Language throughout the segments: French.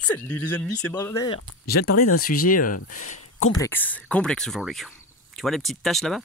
Salut les amis, c'est moi ma mère. Je viens de parler d'un sujet complexe aujourd'hui. Tu vois les petites taches là-bas?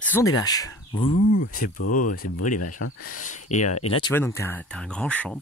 Ce sont des vaches. Ouh, c'est beau les vaches. Hein. Et là, tu vois, donc t'as un grand champ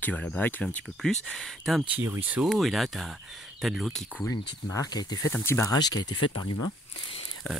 qui va là-bas, qui va un petit peu plus. T'as un petit ruisseau et là, t'as de l'eau qui coule, une petite mare qui a été faite, un petit barrage qui a été fait par l'humain.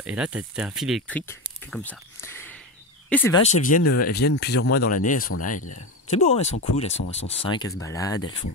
Et là, t'as un fil électrique comme ça. Et ces vaches, elles viennent plusieurs mois dans l'année, elles sont là. C'est beau, hein, elles sont cool, elles sont 5, elles se baladent, elles font.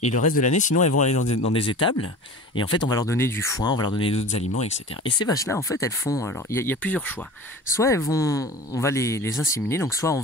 Et le reste de l'année, sinon, elles vont aller dans des étables. Et en fait, on va leur donner du foin, on va leur donner d'autres aliments, etc. Et ces vaches-là, en fait, elles font... Alors, il y a plusieurs choix. Soit on va les inséminer. Donc, soit on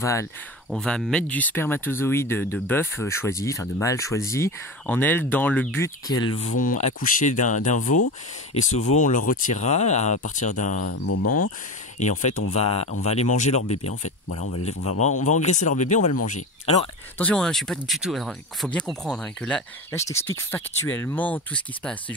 va mettre du spermatozoïde de bœuf choisi, enfin de mâle choisi, en elles, dans le but qu'elles vont accoucher d'un veau. Et ce veau, on leur retirera à partir d'un moment. Et en fait, on va aller manger leur bébé, en fait. Voilà, on va engraisser leur bébé, on va le manger. Alors, attention, hein, je suis pas du tout... Alors, il faut bien comprendre hein, que là, je t'explique factuellement tout ce qui se passe.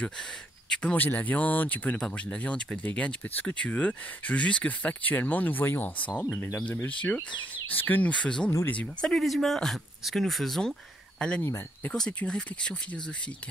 Tu peux manger de la viande, tu peux ne pas manger de la viande, tu peux être vegan, tu peux être ce que tu veux. Je veux juste que factuellement, nous voyons ensemble, mesdames et messieurs, ce que nous faisons, nous les humains. Salut les humains! Ce que nous faisons à l'animal. D'accord? C'est une réflexion philosophique.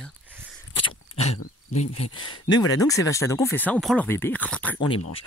Hein. Donc voilà, donc ces vaches-là, donc on fait ça, on prend leur bébé, on les mange.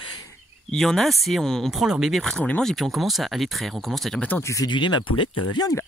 Il y en a, c'est on prend leur bébé, on les mange et puis on commence à les traire. On commence à dire, attends, tu fais du lait ma poulette, viens on y va.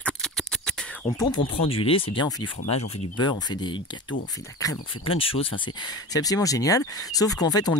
On pompe, on prend du lait, c'est bien, on fait du fromage, on fait du beurre, on fait des gâteaux, on fait de la crème, on fait plein de choses. Enfin, c'est absolument génial. Sauf qu'en fait, on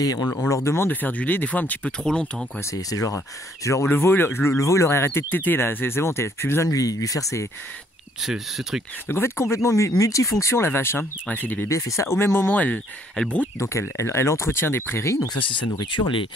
leur demande de faire du lait des fois un petit peu trop longtemps, quoi. C'est genre le veau il aurait arrêté de téter là. C'est bon, t'as plus besoin de lui faire ce truc. Donc en fait complètement multifonction la vache. Hein. Elle fait des bébés, elle fait ça. Au même moment elle broute, donc elle entretient des prairies. Donc ça c'est sa nourriture. Les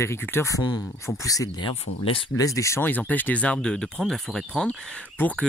agriculteurs font pousser de l'herbe, laissent des champs. Ils empêchent les arbres de prendre, la forêt de prendre, pour que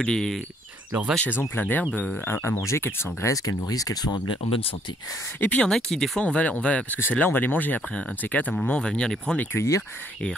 leurs vaches, elles ont plein d'herbes à manger, qu'elles s'engraissent, qu'elles nourrissent, qu'elles soient en bonne santé. Et puis il y en a qui des fois on va parce que celles-là on va les manger après un de ces quatre. À un moment on va venir les prendre, les cueillir et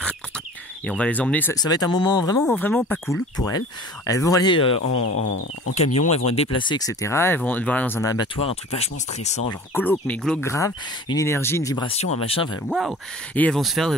on va les emmener. Ça va être un moment vraiment pas cool pour elles. Elles vont aller en camion, elles vont être déplacées, etc. Elles vont aller dans un abattoir, un truc vachement stressant, genre glauque grave, une énergie, une vibration, un machin, enfin waouh. Et elles vont se faire,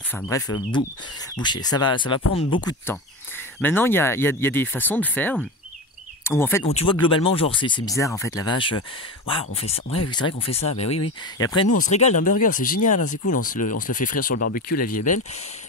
enfin bref, boucher. Ça va prendre beaucoup de temps. Maintenant il y a des façons de faire. Ou en fait, tu vois globalement, genre c'est bizarre en fait la vache. Waouh, on fait ça. Ouais, c'est vrai qu'on fait ça. Ben oui. Et après nous, on se régale d'un burger, c'est génial, hein, c'est cool. On se le fait frire sur le barbecue, la vie est belle.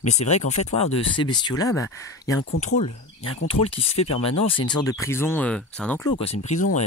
Mais c'est vrai qu'en fait, waouh, de ces bestiaux-là, bah, il y a un contrôle. Il y a un contrôle qui se fait permanent. C'est une sorte de prison. C'est un enclos, quoi. C'est une prison.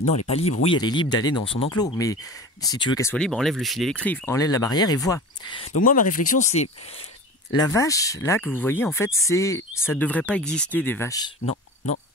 Non, elle est pas libre. Oui, elle est libre d'aller dans son enclos. Mais si tu veux qu'elle soit libre, enlève le fil électrique, enlève la barrière et vois. Donc moi, ma réflexion, c'est la vache là que vous voyez, en fait, ça devrait pas exister des vaches. Non.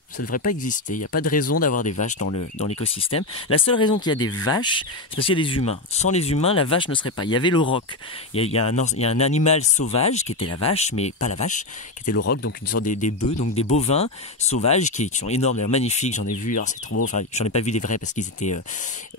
Ça ne devrait pas exister. Il n'y a pas de raison d'avoir des vaches dans l'écosystème. La seule raison qu'il y a des vaches, c'est parce qu'il y a des humains. Sans les humains, la vache ne serait pas. Il y avait le roc. Il y a un animal sauvage qui était la vache, mais pas la vache, qui était le roc, donc une sorte des bœufs, donc des bovins sauvages qui sont énormes, magnifiques. J'en ai vu, alors c'est trop beau. Enfin, j'en ai pas vu des vrais parce qu'ils étaient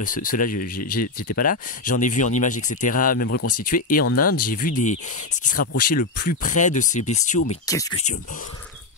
ceux-là, j'étais pas là. J'en ai vu en images, etc., même reconstitués. Et en Inde, j'ai vu ce qui se rapprochait le plus près de ces bestiaux. Mais qu'est-ce que c'est?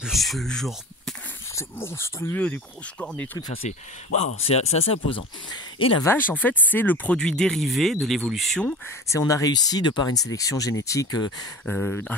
Mais c'est genre... C'est monstrueux, des grosses cornes, des trucs, enfin c'est assez imposant. Et la vache, en fait, c'est le produit dérivé de l'évolution. On a réussi, de par une sélection génétique, un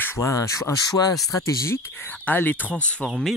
choix stratégique, à les transformer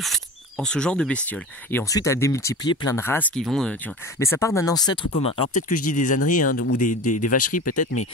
en ce genre de bestioles. Et ensuite à démultiplier plein de races qui vont... mais ça part d'un ancêtre commun. Alors peut-être que je dis des âneries hein, ou des vacheries peut-être, mais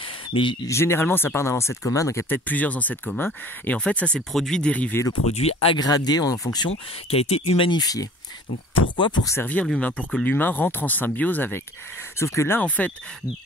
généralement ça part d'un ancêtre commun, donc il y a peut-être plusieurs ancêtres communs. Et en fait ça c'est le produit dérivé, le produit agradé en fonction, qui a été humanifié. Donc pourquoi? Pour servir l'humain, pour que l'humain rentre en symbiose avec. Sauf que là en fait,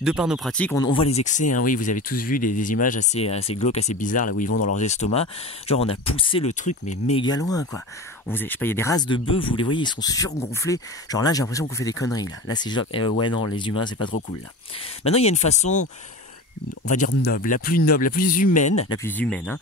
de par nos pratiques, on voit les excès, hein, oui vous avez tous vu des images assez glauques, assez bizarres, là où ils vont dans leurs estomacs. Genre on a poussé le truc mais méga loin quoi. Je sais pas, il y a des races de bœufs, vous les voyez, ils sont surgonflés. Genre là j'ai l'impression qu'on fait des conneries là. Là c'est genre, ouais non les humains c'est pas trop cool là. Maintenant il y a une façon, on va dire noble, la plus humaine, hein,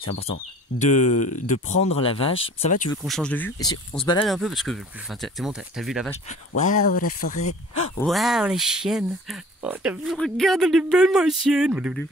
c'est important. De prendre la vache. Ça va, tu veux qu'on change de vue? Et si on se balade un peu parce que enfin, c'est bon, t'as vu la vache? Waouh la forêt, waouh les chiennes, oh t'as vu, regarde elle est belle ma chienne.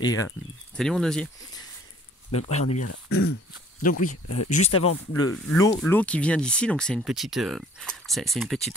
Et salut mon osier. Donc ouais on est bien là. Donc oui, juste avant l'eau qui vient d'ici, donc c'est une petite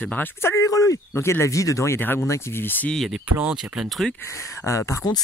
barrage. Salut les grenouilles. Donc il y a de la vie dedans, il y a des ragondins qui vivent ici, il y a des plantes, il y a plein de trucs. Par contre,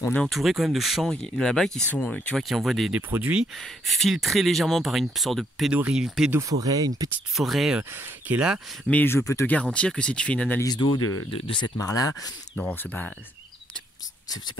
on est entouré quand même de champs là-bas qui sont, tu vois, qui envoient des produits filtrés légèrement par une sorte de pédoforêt, une petite forêt qui est là. Mais je peux te garantir que si tu fais une analyse d'eau de cette mare-là, non, c'est pas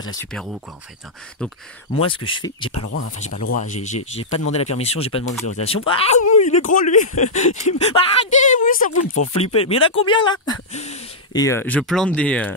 de la super eau quoi en fait. Hein. Donc moi ce que je fais, j'ai pas le droit, j'ai pas demandé la permission, j'ai pas demandé l'autorisation. Ah oui, il est gros lui. Arrêtez, oui, ça vous me fait flipper. Mais il y en a combien là? Et je plante des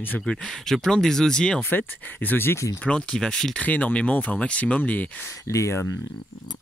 ils sont cool. Je plante des osiers en fait, les osiers qui est une plante qui va filtrer énormément, enfin au maximum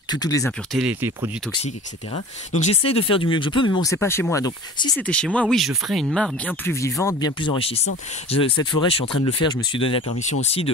toutes les impuretés, les produits toxiques, etc. Donc j'essaie de faire du mieux que je peux, mais bon c'est pas chez moi. Donc si c'était chez moi, oui je ferais une mare bien plus vivante, bien plus enrichissante. Cette forêt, je suis en train de le faire. Je me suis donné la permission aussi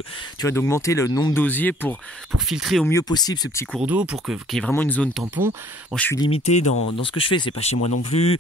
d'augmenter le nombre d'osiers pour filtrer au mieux possible ce petit cours d'eau, pour qu'il y ait vraiment une zone tampon. Bon, je suis limité dans ce que je fais. C'est pas chez moi non plus.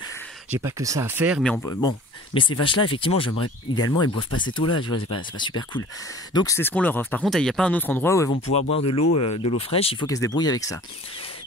J'ai pas que ça à faire, mais bon. Mais ces vaches-là, effectivement, j'aimerais idéalement elles boivent pas cette eau-là, tu vois, c'est pas super cool. Donc c'est ce qu'on leur offre. Par contre, il n'y a pas un autre endroit où elles vont pouvoir boire de l'eau fraîche. Il faut qu'elles se débrouillent avec ça.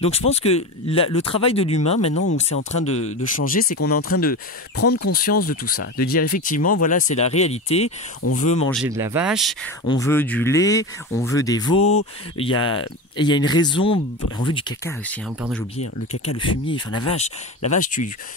Donc je pense que le travail de l'humain maintenant où c'est en train de changer, c'est qu'on est en train de prendre conscience de tout ça, de dire effectivement voilà c'est la réalité. On veut manger de la vache, on veut du lait, on veut des veaux. Il y a une raison. On veut du caca aussi. Hein, pardon j'ai oublié le caca, le fumier. Enfin la vache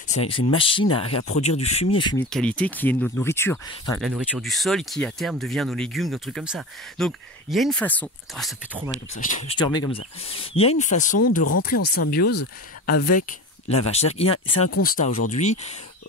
c'est une machine à produire du fumier de qualité qui est notre nourriture. Enfin la nourriture du sol qui à terme devient nos légumes, nos trucs comme ça. Donc il y a une façon. Attends, ça me fait trop mal comme ça. Je te remets comme ça. Il y a une façon de rentrer en symbiose avec la vache. C'est un constat aujourd'hui.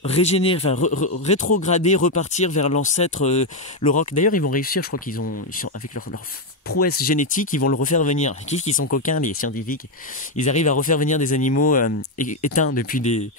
Rétrograder, repartir vers l'ancêtre, le roc. D'ailleurs, ils vont réussir. Je crois qu'ils sont avec leur prouesse génétique, ils vont le refaire venir. Qui sont coquins, les scientifiques. Ils arrivent à refaire venir des animaux éteints depuis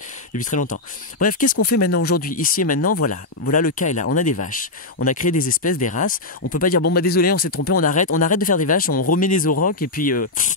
très longtemps. Bref, qu'est-ce qu'on fait maintenant aujourd'hui? Ici et maintenant, voilà le cas est là. On a des vaches. On a créé des espèces, des races. On peut pas dire bon bah désolé, on s'est trompé, on arrête de faire des vaches, on remet les aurochs et puis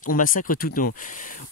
on massacre toutes nos.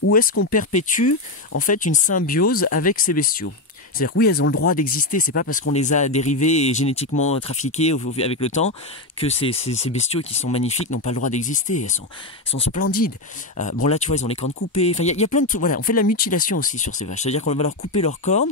Où est-ce qu'on perpétue en fait une symbiose avec ces bestiaux? C'est-à-dire que oui, elles ont le droit d'exister. C'est pas parce qu'on les a dérivées et génétiquement trafiquées avec le temps que ces bestiaux qui sont magnifiques n'ont pas le droit d'exister. Elles sont splendides. Bon là, tu vois, ils ont les cornes coupées. Enfin, il y a plein de trucs. Voilà, on fait de la mutilation aussi sur ces vaches. C'est-à-dire qu'on va leur couper leurs cornes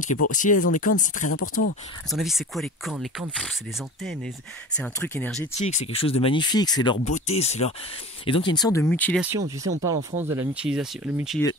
qui est si elles ont des cornes, c'est très important. À ton avis, c'est quoi les cornes? Les cornes, c'est des antennes. C'est un truc énergétique. C'est quelque chose de magnifique. C'est leur beauté. Et donc il y a une sorte de mutilation. Tu sais, on parle en France de la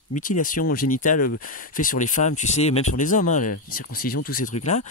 mutilation génitale faite sur les femmes. Tu sais, même sur les hommes, hein, la circoncision, tous ces trucs-là.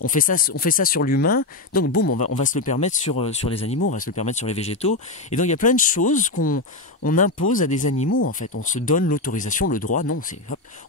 On fait ça sur l'humain. Donc boum, on va se le permettre sur les animaux, on va se le permettre sur les végétaux. Et donc il y a plein de choses qu'on impose à des animaux en fait. On se donne l'autorisation, le droit. Non,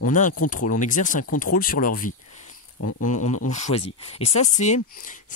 on a un contrôle, on exerce un contrôle sur leur vie. On choisit. Et ça,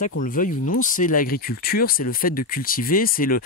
qu'on le veuille ou non, c'est l'agriculture, c'est le fait de cultiver, c'est le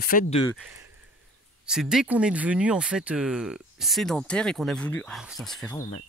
fait de. C'est dès qu'on est devenu en fait sédentaire et qu'on a voulu. Ah putain, ça fait vraiment mal.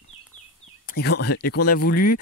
Et qu'on a voulu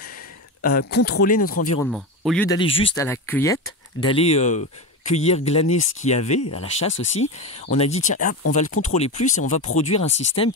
contrôler notre environnement. Au lieu d'aller juste à la cueillette, d'aller cueillir, glaner ce qu'il y avait, à la chasse aussi, on a dit tiens, on va le contrôler plus et on va produire un système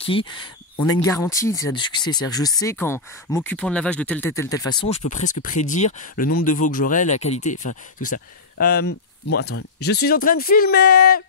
on a une garantie de succès. C'est-à-dire que je sais qu'en m'occupant de la vache de telle façon, je peux presque prédire le nombre de veaux que j'aurai, la qualité, enfin tout ça. Bon, attends, je suis en train de filmer.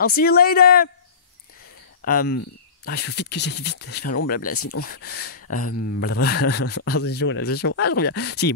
I'll see you later. Il faut vite que j'aille vite, je fais un long blabla sinon. C'est chaud là, c'est chaud. Je reviens. Si.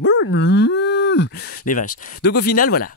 Les vaches. Donc au final, voilà.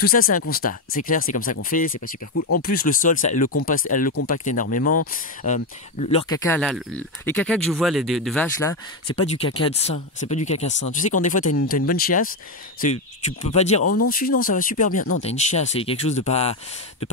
Tout ça, c'est un constat. C'est clair, c'est comme ça qu'on fait, c'est pas super cool. En plus, le sol, elle le compacte énormément. Leur caca, là, les cacas que je vois, de vaches, là, c'est pas du caca sain. C'est pas du caca sain. Tu sais, quand des fois, t'as une bonne chiasse, tu peux pas dire, oh non, ça va super bien. Non, t'as une chiasse, c'est quelque chose de pas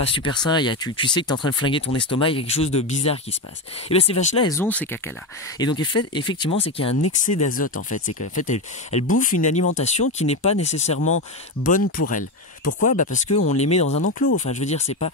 super sain. Tu sais que t'es en train de flinguer ton estomac, il y a quelque chose de bizarre qui se passe. Et ben, ces vaches-là, elles ont ces cacas-là. Et donc, effectivement, c'est qu'il y a un excès d'azote, en fait. C'est qu'en fait, elles bouffent une alimentation qui n'est pas nécessairement bonne pour elles. Pourquoi? Parce qu'on les met dans un enclos. Enfin, je veux dire, c'est pas...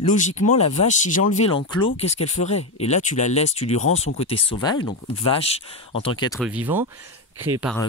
Logiquement, la vache, si j'enlevais l'enclos, qu'est-ce qu'elle ferait? Et là, tu la laisses, tu lui rends son côté sauvage, donc vache en tant qu'être vivant,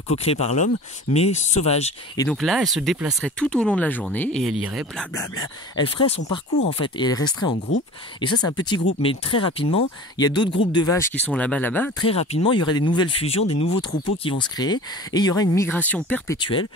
co-créé par l'homme, mais sauvage. Et donc là, elle se déplacerait tout au long de la journée et elle irait blablabla. Elle ferait son parcours en fait et elle resterait en groupe. Et ça, c'est un petit groupe, mais très rapidement, il y a d'autres groupes de vaches qui sont là-bas. Très rapidement, il y aurait des nouvelles fusions, des nouveaux troupeaux qui vont se créer et il y aura une migration perpétuelle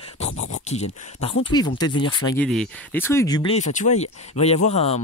qui viennent. Par contre, oui, ils vont peut-être venir flinguer des trucs, du blé. Enfin, tu vois, il va y avoir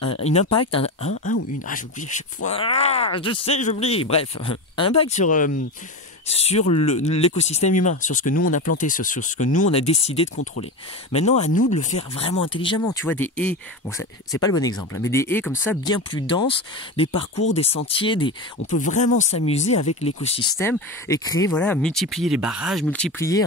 un impact, ou une, j'oublie à chaque fois, je sais, j'oublie, bref, un impact sur l'écosystème humain, sur ce que nous on a planté, sur ce que nous on a décidé de contrôler. Maintenant, à nous de le faire vraiment intelligemment. Tu vois, des haies, bon, c'est pas le bon exemple, mais des haies comme ça, bien plus denses, des parcours, des sentiers, on peut vraiment s'amuser avec l'écosystème et créer, voilà, multiplier les barrages, multiplier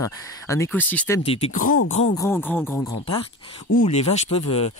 un écosystème, des grands parcs où les vaches peuvent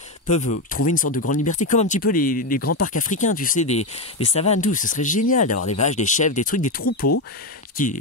trouver une sorte de grande liberté, comme un petit peu les grands parcs africains, tu sais, des savanes, tout. Ce serait génial d'avoir des vaches, des chèvres, des trucs, des troupeaux.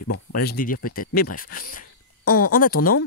Bon, voilà, je délire peut-être, mais bref. En attendant,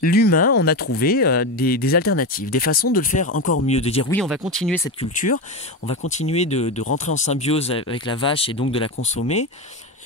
l'humain, on a trouvé des alternatives, des façons de le faire encore mieux, de dire oui, on va continuer cette culture, on va continuer de rentrer en symbiose avec la vache et donc de la consommer.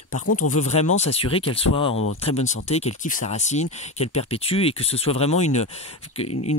Par contre, on veut vraiment s'assurer qu'elle soit en très bonne santé, qu'elle kiffe sa racine, qu'elle perpétue et que ce soit vraiment une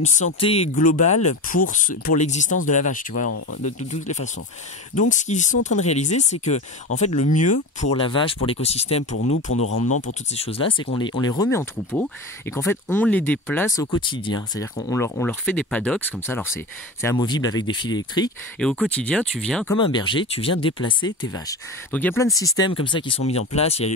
santé globale pour l'existence de la vache, tu vois, de toutes les façons. Donc, ce qu'ils sont en train de réaliser, c'est que, en fait, le mieux pour la vache, pour l'écosystème, pour nous, pour nos rendements, pour toutes ces choses-là, c'est qu'on les remet en troupeau et qu'en fait, on les déplace au quotidien. C'est-à-dire qu'on leur fait des paddocks, comme ça, alors c'est amovible avec des fils électriques et au quotidien, tu viens, comme un berger, tu viens déplacer tes vaches. Donc, il y a plein de systèmes comme ça qui sont mis en place.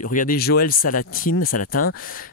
Regardez Joël Salatin,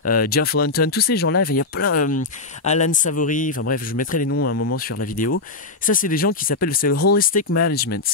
Jeff Lunton, tous ces gens-là, il y a plein, Alan Savory, enfin bref, je mettrai les noms à un moment sur la vidéo. Ça, c'est des gens qui s'appellent, c'est le holistic management.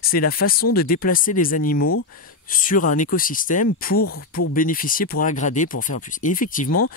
C'est la façon de déplacer les animaux sur un écosystème pour bénéficier, pour aggrader, pour faire plus. Et effectivement,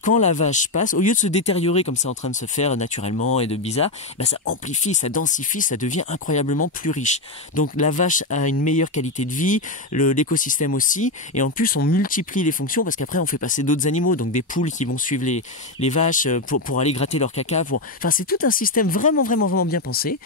quand la vache passe, au lieu de se détériorer comme c'est en train de se faire naturellement et de bizarre, ça amplifie, ça densifie, ça devient incroyablement plus riche. Donc la vache a une meilleure qualité de vie, l'écosystème aussi, et en plus on multiplie les fonctions parce qu'après on fait passer d'autres animaux, donc des poules qui vont suivre les vaches pour aller gratter leur caca. Enfin c'est tout un système vraiment bien pensé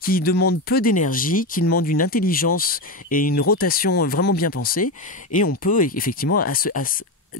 qui demande peu d'énergie, qui demande une intelligence et une rotation vraiment bien pensée, et on peut effectivement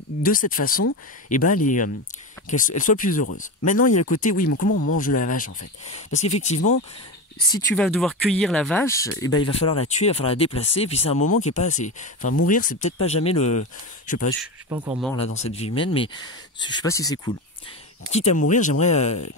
de cette façon, qu'elle soit plus heureuse. Maintenant, il y a le côté, oui, mais comment on mange de la vache en fait? Parce qu'effectivement, si tu vas devoir cueillir la vache, il va falloir la tuer, il va falloir la déplacer, et puis c'est un moment qui est pas assez. Enfin, mourir, c'est peut-être pas jamais je sais pas, je suis pas encore mort là dans cette vie humaine, mais je sais pas si c'est cool. Quitte à mourir,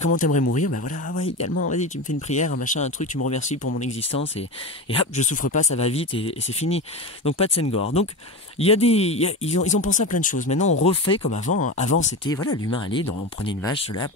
comment t'aimerais mourir? Voilà, ouais, idéalement, vas-y, tu me fais une prière, un machin, un truc, tu me remercies pour mon existence, et hop, je souffre pas, ça va vite, et c'est fini. Donc, pas de scène gore. Donc, ils ont pensé à plein de choses. Maintenant, on refait comme avant, hein. Avant, c'était, voilà, l'humain allait, on prenait une vache, là,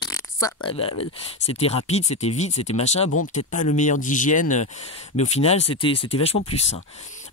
c'était rapide, c'était vite, c'était machin, bon, peut-être pas le meilleur d'hygiène, mais au final, c'était vachement plus sain.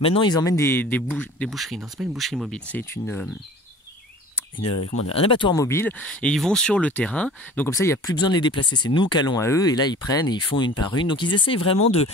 Maintenant, ils emmènent des boucheries. Non, c'est pas une boucherie mobile, c'est un abattoir mobile, et ils vont sur le terrain, donc comme ça il n'y a plus besoin de les déplacer, c'est nous qui allons à eux, et là ils prennent et ils font une par une, donc ils essayent vraiment de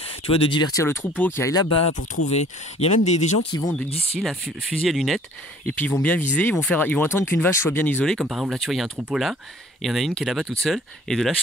divertir le troupeau qui aille là-bas pour trouver. Il y a même des gens qui vont d'ici, là, fusil à lunettes, et puis ils vont bien viser, ils vont attendre qu'une vache soit bien isolée, comme par exemple là tu vois il y a un troupeau là, et il y en a une qui est là-bas toute seule, et de là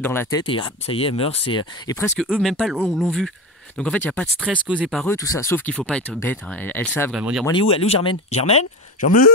dans la tête, et hop, ça y est elle meurt, et presque eux même pas l'ont vu. Donc en fait, il n'y a pas de stress causé par eux, tout ça. Sauf qu'il faut pas être bête. Hein. Elles savent, elles vont dire, bon, elle est où Germaine? Germaine? Germaine?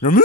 Germaine?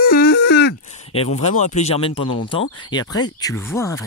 Et elles vont vraiment appeler Germaine pendant longtemps. Et après, tu le vois, hein, enfin,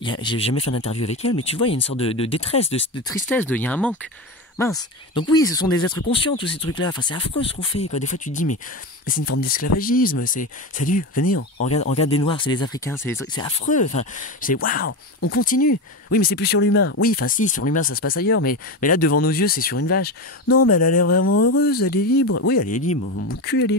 j'ai jamais fait d'interview avec elle, mais tu vois, il y a une sorte de détresse, de tristesse, il y a un manque. Mince. Donc oui, ce sont des êtres conscients, tous ces trucs-là. Enfin, c'est affreux ce qu'on fait, quoi. Des fois, tu te dis, mais c'est une forme d'esclavagisme. Salut, venez, on regarde des Noirs, c'est les Africains, c'est affreux. Enfin, waouh, on continue. Oui, mais c'est plus sur l'humain. Oui, enfin, si, sur l'humain, ça se passe ailleurs, mais là, devant nos yeux, c'est sur une vache. Non, mais elle a l'air vraiment heureuse, elle est libre. Oui, elle est libre. Mon cul, elle est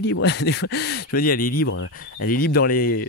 libre. Je me dis, elle est libre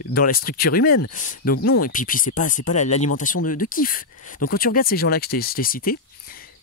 dans la structure humaine. Donc non, et puis c'est pas l'alimentation de kiff. Donc quand tu regardes ces gens-là que je t'ai cités,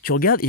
tu regardes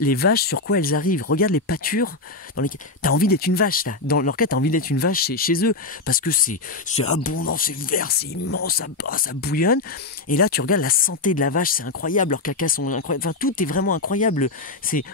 les vaches sur quoi elles arrivent. Regarde les pâtures dans lesquelles t'as envie d'être une vache là. Dans leur cas, t'as envie d'être une vache chez eux parce que c'est abondant, c'est vert, c'est immense, ça bouillonne. Et là, tu regardes la santé de la vache, c'est incroyable. Leurs cacas sont incroyables. Enfin, tout est vraiment incroyable.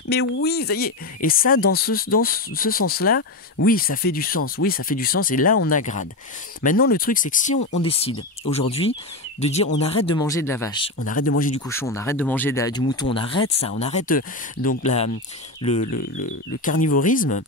Mais oui, ça y est. Et ça, dans ce sens-là, oui, ça fait du sens. Oui, ça fait du sens. Et là, on aggrade. Maintenant, le truc, c'est que si on décide aujourd'hui de dire on arrête de manger de la vache, on arrête de manger du cochon, on arrête de manger du mouton, on arrête ça, on arrête donc le carnivorisme.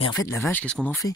Mais en fait, la vache, qu'est-ce qu'on en fait?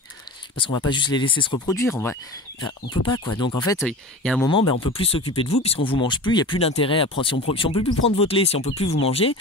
Parce qu'on va pas juste les laisser se reproduire, on peut pas quoi. Donc en fait, il y a un moment, on peut plus s'occuper de vous puisqu'on vous mange plus, il y a plus d'intérêt à prendre. Si on peut plus prendre votre lait, si on peut plus vous manger,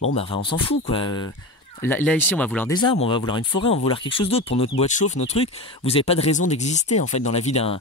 on s'en fout quoi. Là, ici, on va vouloir des arbres, on va vouloir une forêt, on va vouloir quelque chose d'autre pour notre bois de chauffe, nos trucs. Vous n'avez pas de raison d'exister, en fait, dans la vie d'un...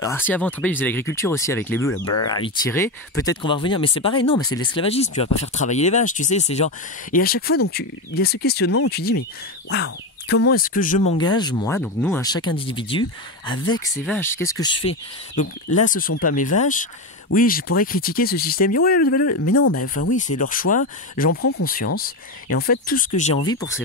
Alors, si avant, ils faisaient l'agriculture aussi avec les bœufs, là, brrr, ils tiraient, peut-être qu'on va revenir, mais c'est pareil, non, mais c'est de l'esclavagisme, tu vas pas faire travailler les vaches, tu sais, c'est genre... Et à chaque fois, donc, il y a ce questionnement où tu dis, mais, waouh, comment est-ce que je m'engage, moi, donc nous, hein, chaque individu, avec ces vaches? Qu'est-ce que je fais? Donc là, ce sont pas mes vaches. Oui, je pourrais critiquer ce système, dire, ouais, mais non, bah, enfin oui, c'est leur choix, j'en prends conscience. Et en fait, tout ce que j'ai envie pour ces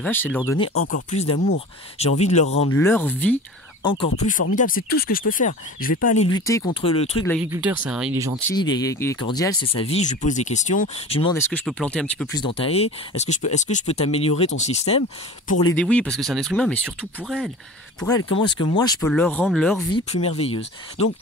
vaches, c'est de leur donner encore plus d'amour. J'ai envie de leur rendre leur vie encore plus formidable. C'est tout ce que je peux faire. Je vais pas aller lutter contre le truc. L'agriculteur, il est gentil, il est cordial, c'est sa vie. Je lui pose des questions. Je lui demande est-ce que je peux planter un petit peu plus dans ta haie? Est-ce que je peux t'améliorer ton système pour l'aider? Oui, parce que c'est un être humain, mais surtout pour elle. Pour elle, comment est-ce que moi je peux leur rendre leur vie plus merveilleuse? Donc,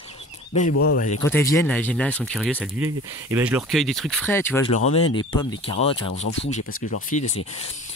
ben bon, ouais, quand elles viennent là, elles sont curieuses, salut. Et ben je leur cueille des trucs frais, tu vois, je leur emmène des pommes, des carottes, enfin on s'en fout, j'ai pas ce que je leur file.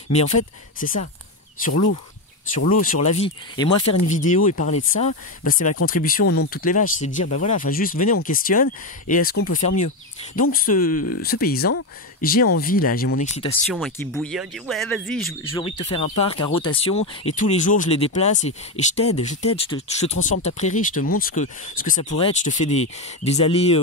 Mais en fait, c'est ça, sur l'eau, sur la vie. Et moi, faire une vidéo et parler de ça, bah, c'est ma contribution au nom de toutes les vaches. C'est de dire, bah voilà, enfin juste venez, on questionne, et est-ce qu'on peut faire mieux? Donc ce paysan, j'ai envie là, j'ai mon excitation qui bouillonne, je dis ouais vas-y, j'ai envie de te faire un parc à rotation, et tous les jours je les déplace, et je t'aide, je te transforme ta prairie, je te montre ce que ça pourrait être, je te fais des allées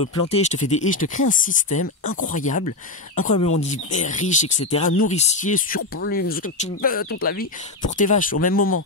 plantées, je te fais des haies, je te crée un système incroyable, incroyablement riche, etc., nourricier, surplus, toute la vie, pour tes vaches, au même moment.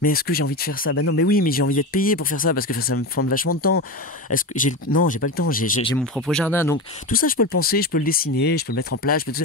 Mais est-ce que j'ai envie de faire ça? Bah non, mais oui, mais j'ai envie d'être payé pour faire ça parce que ça me prend vachement de temps. Est-ce que non, j'ai pas le temps, j'ai mon propre jardin. Donc tout ça, je peux le penser, je peux le dessiner, je peux le mettre en place, tout ça.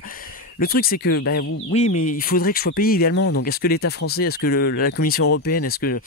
Le truc, c'est que, bah oui, mais il faudrait que je sois payé idéalement. Donc est-ce que l'État français, est-ce que la Commission européenne, est-ce que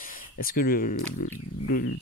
le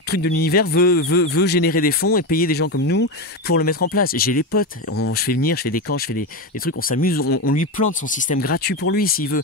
truc de l'univers veut générer des fonds et payer des gens comme nous pour le mettre en place? J'ai les potes, je fais venir, je fais des camps, je fais des trucs, on s'amuse, on lui plante son système gratuit pour lui s'il veut.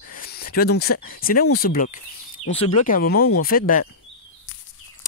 Tu vois, donc ça, c'est là où on se bloque. On se bloque à un moment où en fait,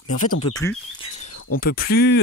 on peut plus. On peut plus.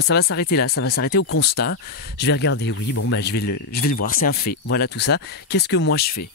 Ça va s'arrêter là. Ça va s'arrêter au constat. Je vais regarder. Oui, bon, je vais le voir. C'est un fait. Voilà tout ça. Qu'est-ce que moi je fais?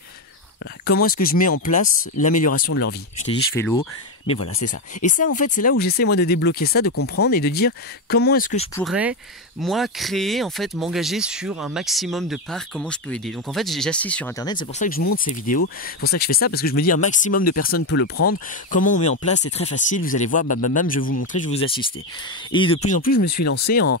Voilà. Comment est-ce que je mets en place l'amélioration de leur vie? Je t'ai dit, je fais l'eau. Mais voilà, c'est ça. Et ça, en fait, c'est là où j'essaie, moi, de débloquer ça, de comprendre et de dire comment est-ce que je pourrais, moi, créer, en fait, m'engager sur un maximum de parts, comment je peux aider. Donc, en fait, j'assiste sur Internet, c'est pour ça que je monte ces vidéos, c'est pour ça que je fais ça, parce que je me dis un maximum de personnes peut le prendre. Comment on met en place, c'est très facile, vous allez voir, même, je vais vous montrer, je vais vous assister. Et de plus en plus, je me suis lancé en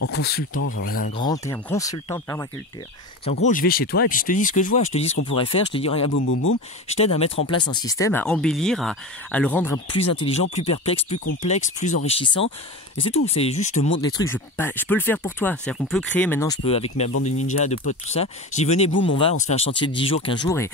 consultant, genre, un grand terme, consultant de permaculture. C'est en gros, je vais chez toi et puis je te dis ce que je vois, je te dis ce qu'on pourrait faire, je te dis, regarde, boum, boum, boum, je t'aide à mettre en place un système, à embellir, à le rendre plus intelligent, plus perplexe, plus complexe, plus enrichissant. Et c'est tout, c'est juste je te montre les trucs, je peux le faire pour toi. C'est-à-dire qu'on peut créer, maintenant je peux, avec ma bande de ninjas, de potes, tout ça, j'y venais, boum, on se fait un chantier de 10 jours, 15 jours et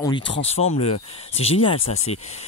on lui transforme c'est génial ça.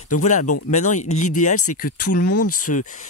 Donc voilà, bon, maintenant l'idéal c'est que tout le monde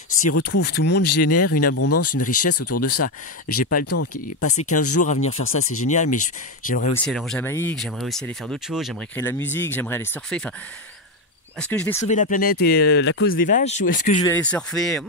s'y retrouve, tout le monde génère une abondance, une richesse autour de ça. J'ai pas le temps, passer 15 jours à venir faire ça, c'est génial, mais j'aimerais aussi aller en Jamaïque, j'aimerais aussi aller faire d'autres choses, j'aimerais créer de la musique, j'aimerais aller surfer, enfin... Est-ce que je vais sauver la planète et la cause des vaches, ou est-ce que je vais aller surfer?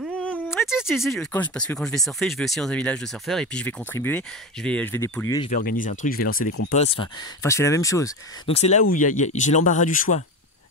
Parce que quand je vais surfer, je vais aussi dans un village de surfeurs et puis je vais contribuer, je vais dépolluer, je vais organiser un truc, je vais lancer des composts, enfin je fais la même chose. Donc c'est là où j'ai l'embarras du choix.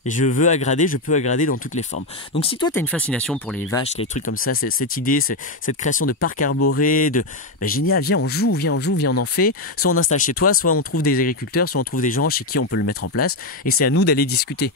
Et je peux aggrader dans toutes les formes. Donc si toi tu as une fascination pour les vaches, les trucs comme ça, cette idée, cette création de parcs arborés, génial, viens on joue, viens on en fait. Soit on installe chez toi, soit on trouve des agriculteurs, soit on trouve des gens chez qui on peut le mettre en place. Et c'est à nous d'aller discuter.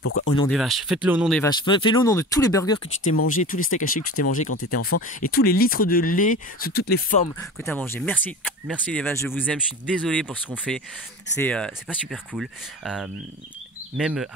Pourquoi? Au nom des vaches. Faites-le au nom des vaches. Fais-le au nom de tous les burgers que tu t'es mangé, tous les steaks hachés que tu t'es mangé quand tu étais enfant, et tous les litres de lait sous toutes les formes que tu as mangé. Merci. Merci les vaches, je vous aime. Je suis désolé pour ce qu'on fait. C'est pas super cool. Ah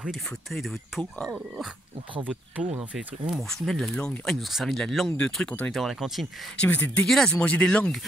oui, des fauteuils de votre peau. Oh, on prend votre peau, on en fait des trucs. On mange même de la langue. Oh, ils nous ont servi de la langue de trucs quand on était dans la cantine. J'ai dit, mais c'était dégueulasse, vous mangez des langues.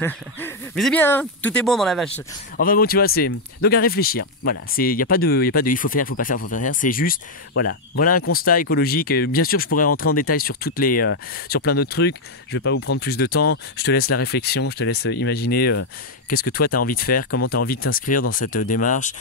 Mais c'est bien, hein, tout est bon dans la vache. Enfin bon, tu vois, c'est... Donc à réfléchir. Voilà, il n'y a pas de il faut faire, il faut pas faire, il faut faire. C'est juste, voilà un constat écologique. Bien sûr, je pourrais rentrer en détail sur sur plein d'autres trucs. Je vais pas vous prendre plus de temps. Je te laisse la réflexion, je te laisse imaginer qu'est-ce que toi tu as envie de faire, comment tu as envie de t'inscrire dans cette démarche,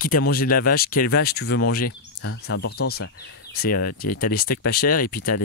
quitte à manger de la vache, quelle vache tu veux manger, hein, c'est important ça. T'as les steaks pas chers et puis t'as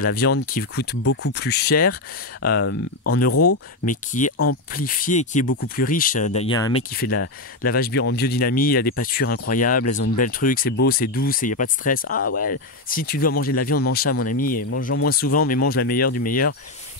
la viande qui coûte beaucoup plus cher en euros, mais qui est amplifiée et qui est beaucoup plus riche. Il y a un mec qui fait de la vache bio en biodynamie, il a des pâtures incroyables, elles ont une belle truc, c'est beau, c'est doux, il n'y a pas de stress. Ah ouais, si tu dois manger de la viande, mange ça mon ami, et mange-en moins souvent, mais mange la meilleure du meilleur.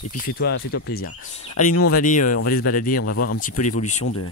et puis fais-toi plaisir. Allez, nous on va aller se balader, on va voir un petit peu l'évolution de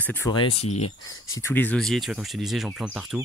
cette forêt, si tous les osiers, tu vois, comme je te disais, j'en plante partout.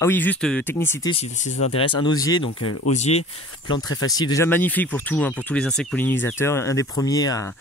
Ah oui, juste technicité si ça t'intéresse, un osier, donc osier, plante très facile, déjà magnifique pour tout, hein, pour tous les insectes pollinisateurs, un des premiers à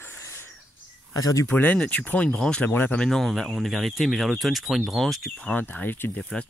faire du pollen. Tu prends une branche, là bon là pas maintenant, on est vers l'été, mais vers l'automne, je prends une branche, t'arrives, tu te déplaces,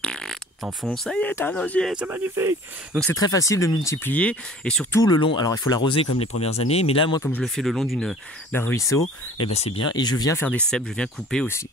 t'enfonces, ça y est, t'as un osier, c'est magnifique. Donc c'est très facile de multiplier, et surtout le long, alors il faut l'arroser comme les premières années, mais là moi comme je le fais le long d'un ruisseau, et ben c'est bien, et je viens faire des cèpes, je viens couper aussi.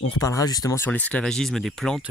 On reparlera justement sur l'esclavagisme des plantes,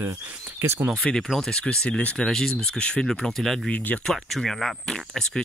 qu'est-ce qu'on en fait des plantes, est-ce que c'est de l'esclavagisme ce que je fais de le planter là, de lui dire toi tu viens là, est-ce que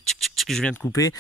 je viens de couper,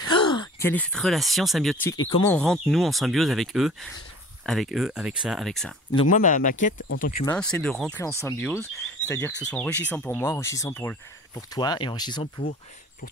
quelle est cette relation symbiotique, et comment on rentre nous en symbiose avec eux, avec ça. Donc moi, ma quête en tant qu'humain, c'est de rentrer en symbiose, c'est-à-dire que ce soit enrichissant pour moi, enrichissant pour toi et enrichissant pour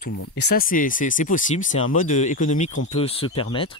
tout le monde. Et ça, c'est possible, c'est un mode économique qu'on peut se permettre.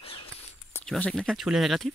Tu marches avec la carte, tu voulais la gratter?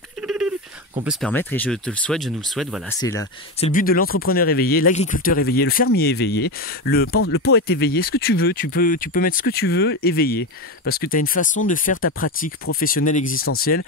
Qu'on peut se permettre, et je te le souhaite, je nous le souhaite. Voilà, c'est le but de l'entrepreneur éveillé, l'agriculteur éveillé, le fermier éveillé, le poète éveillé, ce que tu veux, tu peux mettre ce que tu veux éveillé, parce que tu as une façon de faire ta pratique professionnelle existentielle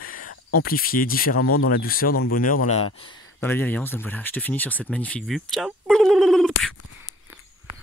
amplifiée différemment, dans la douceur, dans le bonheur, dans la bienveillance. Donc voilà, je te finis sur cette magnifique vue. Ciao.